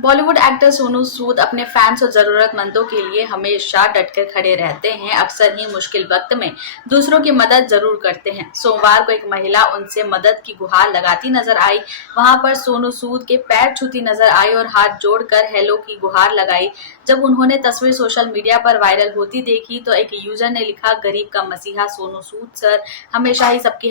Bollywood actor Sonu Sood अपने fans और जरूरतमंदों के लिए हमेशा डटकर खड़े रहते हैं। अक्सर ही मुश्किल वक्त में दूसरों की मदद जरूर करते हैं। सोमवार को एक महिला उनसे मदद की गुहार लगाती नजर आई। वहां पर सोनू सूद के पैर छूती नजर आई और हाथ जोड़कर हेलो की गुहार लगाई। जब उन्होंने तस्वीर सोशल मीडिया पर वायरल होती देखी तो एक यूजर ने लिखा, गरीब का मसीहा सोनू सूद सर हमेशा ही सबकी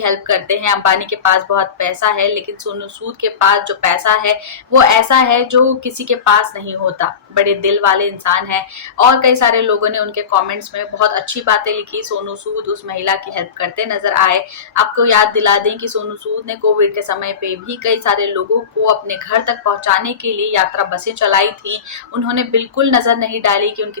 हेल्प करते हैं। अंबानी के पास बहुत पैसा है, लेकिन सोनू सूद के पास जो पैसा है वो ऐसा है जो किसी के पास नहीं होता। बड़े दिल वाले इंसान है। और कई सारे लोगों ने उनके कमेंट्स में बहुत अच्छी बातें लिखी। सोनू सूद उस महिला की हेल्प करते नजर आए। आपको याद दिला दें कि सोनू सूद ने कोविड के समय पे भी कई सारे लोगों को अपने घर तक पहुंचाने के लिए यात्रा बसें चलाई थी। उन्होंने बिल्कुल नजर नहीं डाली कि उनकी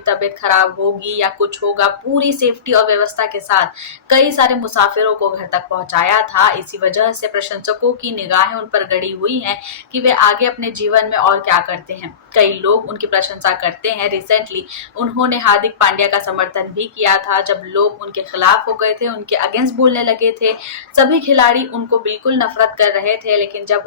तबीयत खराब होगी या कुछ होगा। पूरी सेफ्टी और व्यवस्था के साथ कई सारे मुसाफिरों को घर तक पहुंचाया था। इसी वजह से प्रशंसकों की निगाहें उन पर गड़ी हुई हैं कि वे आगे अपने जीवन में और क्या करते हैं। कई लोग उनकी प्रशंसा करते हैं। रिसेंटली उन्होंने हार्दिक पांड्या का समर्थन भी किया था। जब लोग उनके खिलाफ हो गए थे, उनके अगेंस्ट बोलने लगे थे, सभी खिलाड़ी उनको बिल्कुल नफरत कर रहे थे। लेकिन जब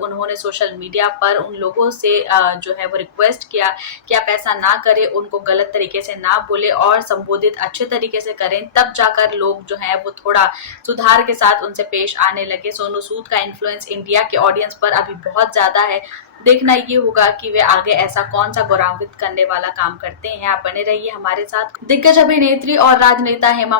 उन्होंने सोशल मीडिया पर उन लोगों से जो है वो रिक्वेस्ट किया कि आप ऐसा ना करें, उनको गलत तरीके से ना बोले और संबोधित अच्छे तरीके से करें, तब जाकर लोग जो है वो थोड़ा सुधार के साथ उनसे पेश आने लगे। सोनू सूद का इन्फ्लुएंस इंडिया के ऑडियंस पर अभी बहुत ज्यादा है। देखना ये होगा कि वे आगे ऐसा कौन सा गौरवान्वित करने वाला काम करते हैं। आप बने रहिए हमारे साथ। दिग्गज अभिनेत्री और राजनेता हेमा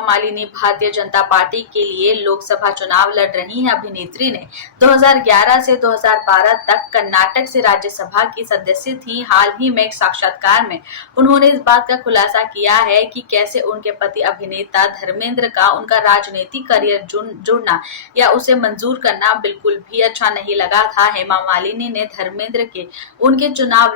मालिनी भारतीय जनता पार्टी के लिए लोकसभा चुनाव लड़ रही हैं। अभिनेत्री ने 2011 से 2012 तक कर्नाटक से राज्यसभा की सदस्य थी। हाल ही में एक साक्षात्कार में उन्होंने इस बात का खुलासा किया है कि कैसे उनके पति अभिनेता धर्मेंद्र का उनका राजनीतिक करियर जुड़ना या उसे मंजूर करना बिल्कुल भी अच्छा नहीं लगा था। हेमा मालिनी ने धर्मेंद्र के उनके चुनाव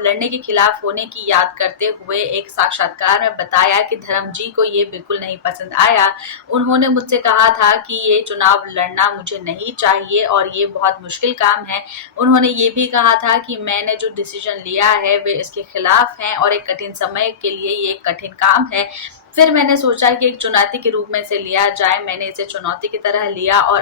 लड़ने के खिलाफ होने की याद करते हुए एक साक्षात्कार में बताया कि धर्म जी को ये बिल्कुल नहीं पसंद आया। उन्होंने मुझसे कहा था कि ये चुनाव लड़ना मुझे नहीं चाहिए और ये बहुत मुश्किल काम है। उन्होंने ये भी कहा था कि मैंने जो डिसीजन लिया है वे इसके खिलाफ हैं और एक कठिन समय के लिए ये एक कठिन काम है। फिर मैंने सोचा कि एक चुनौती के रूप में इसे लिया जाए। मैंने इसे चुनौती की तरह लिया और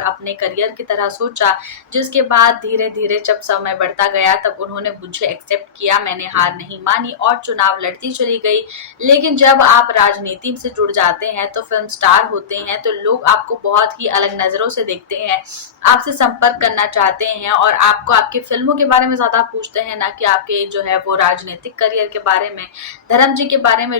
अपने करियर की तरह सोचा, जिसके बाद धीरे धीरे जब समय बढ़ता गया तब उन्होंने मुझे एक्सेप्ट किया। मैंने हार नहीं मानी और चुनाव लड़ती चली गई। लेकिन जब आप राजनीति से जुड़ जाते हैं तो फिल्म स्टार होते हैं तो लोग आपको बहुत ही अलग नजरों से देखते हैं, आपसे संपर्क करना चाहते हैं और आपको आपकी फिल्मों के बारे में ज्यादा पूछते हैं, ना कि आपके जो है वो राजनीतिक करियर के बारे में। धर्म जी के बारे में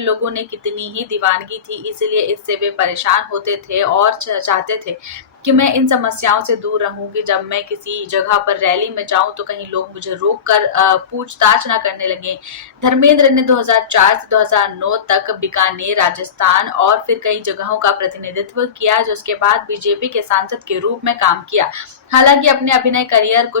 लोगों ने कितनी ही दीवानगी थी, इसलिए इससे वे परेशान होते थे और चाहते थे कि मैं इन समस्याओं से दूर रहूं कि जब मैं किसी जगह पर रैली में जाऊं तो कहीं लोग मुझे रोककर पूछताछ ना करने लगे। धर्मेंद्र ने 2004 से 2009 तक बीकानेर, राजस्थान और फिर कई जगहों का प्रतिनिधित्व किया, जिसके बाद बीजेपी के सांसद के रूप में काम किया। हालांकि अपने अभिनय करियर को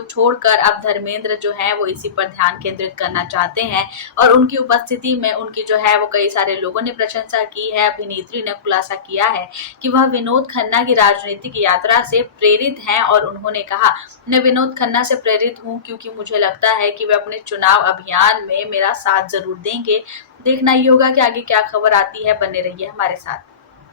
छोड़कर अब धर्मेंद्र जो है वो इसी पर ध्यान केंद्रित करना चाहते हैं और उनकी उपस्थिति में उनकी जो है वो कई सारे लोगों ने प्रशंसा की है। अभिनेत्री ने खुलासा किया है कि वह विनोद खन्ना की राजनीतिक यात्रा से प्रेरित हैं और उन्होंने कहा, मैं विनोद खन्ना से प्रेरित हूं क्योंकि मुझे लगता है कि वे अपने चुनाव अभियान में मेरा साथ जरूर देंगे। देखना ये होगा कि आगे क्या खबर आती है। बने रहिए हमारे साथ।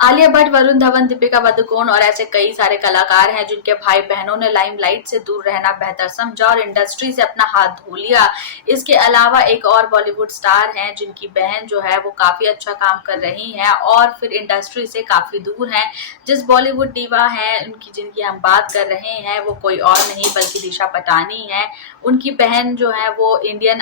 आलिया भट्ट, वरुण धवन, दीपिका पादुकोण और ऐसे कई सारे कलाकार हैं जिनके भाई बहनों ने लाइमलाइट से दूर रहना बेहतर समझा और इंडस्ट्री से अपना हाथ धो लिया। इसके अलावा एक और बॉलीवुड स्टार हैं जिनकी बहन जो है वो काफी अच्छा काम कर रही हैं और फिर इंडस्ट्री से काफी दूर हैं। जिस बॉलीवुड दीवा हैं उनकी जिनकी हम बात कर रहे हैं वो कोई और नहीं बल्कि दिशा पटानी है। उनकी बहन जो है वो इंडियन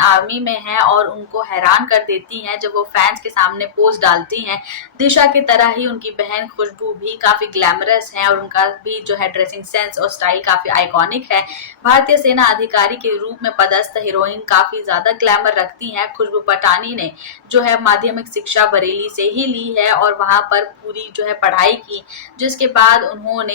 आर्मी में है और उनको हैरान कर देती हैं जब वो फैंस के सामने पोस्ट डालती हैं। दिशा की तरह ही उनकी बहन खुशबू भी काफी ग्लैमरस है और उनका भी जो है ड्रेसिंग सेंस और स्टाइल काफी आइकॉनिक है। भारतीय सेना अधिकारी के रूप में पदस्थ हीरोइन काफी ज्यादा ग्लैमर रखती हैं। खुशबू पटानी ने जो है माध्यमिक शिक्षा बरेली से ही ली है और वहां पर पूरी जो है पढ़ाई की, जिसके बाद उन्होंने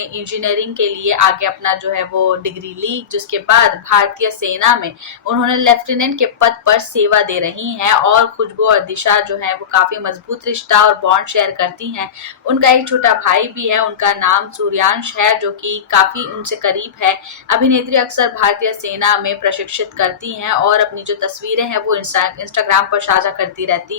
इंजीनियरिंग के लिए आगे अपना जो है वो डिग्री ली। जिसके बाद भारतीय सेना में उन्होंने लेफ्टिनेंट के पद पर सेवा दे रही हैं और खुशबू और दिशा जो है वो काफी मजबूत रिश्ता और बॉन्ड शेयर करती हैं। उनका एक छोटा भाई भी है, उनका नाम सूर्यांश है, जो कि काफी उनसे करीब है। अभिनेत्री अक्सर भारतीय सेना में प्रशिक्षित करती हैं और अपनी जो तस्वीरें हैं वो इंस्टाग्राम पर साझा करती रहती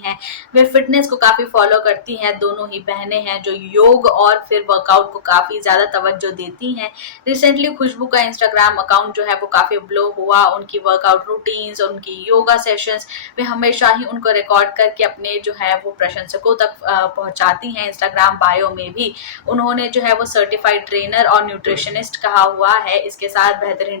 हैं। वे फिटनेस को काफी फॉलो करती हैं। दोनों ही बहनें हैं जो योग और फिर वर्कआउट को काफी ज्यादा तवज्जो देती हैं। रिसेंटली खुशबू का इंस्टाग्राम अकाउंट जो है वो काफी ब्लो हुआ। उनकी वर्कआउट रूटीन्स और उनकी योगा सेशंस वे हमेशा ही उनको रिकॉर्ड करके अपने जो है वो प्रशंसकों तक पहुंचाती हैं। इंस्टाग्राम बायो में भी उन्होंने जो है वो सर्टिफाइड ट्रेनर और न्यूट्रिशनिस्ट कहा हुआ है। इसके साथ बेहतरीन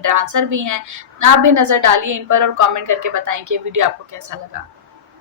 डांसर भी हैं। आप भी नजर डालिए इन पर और कमेंट करके बताएं कि वीडियो आपको कैसा लगा।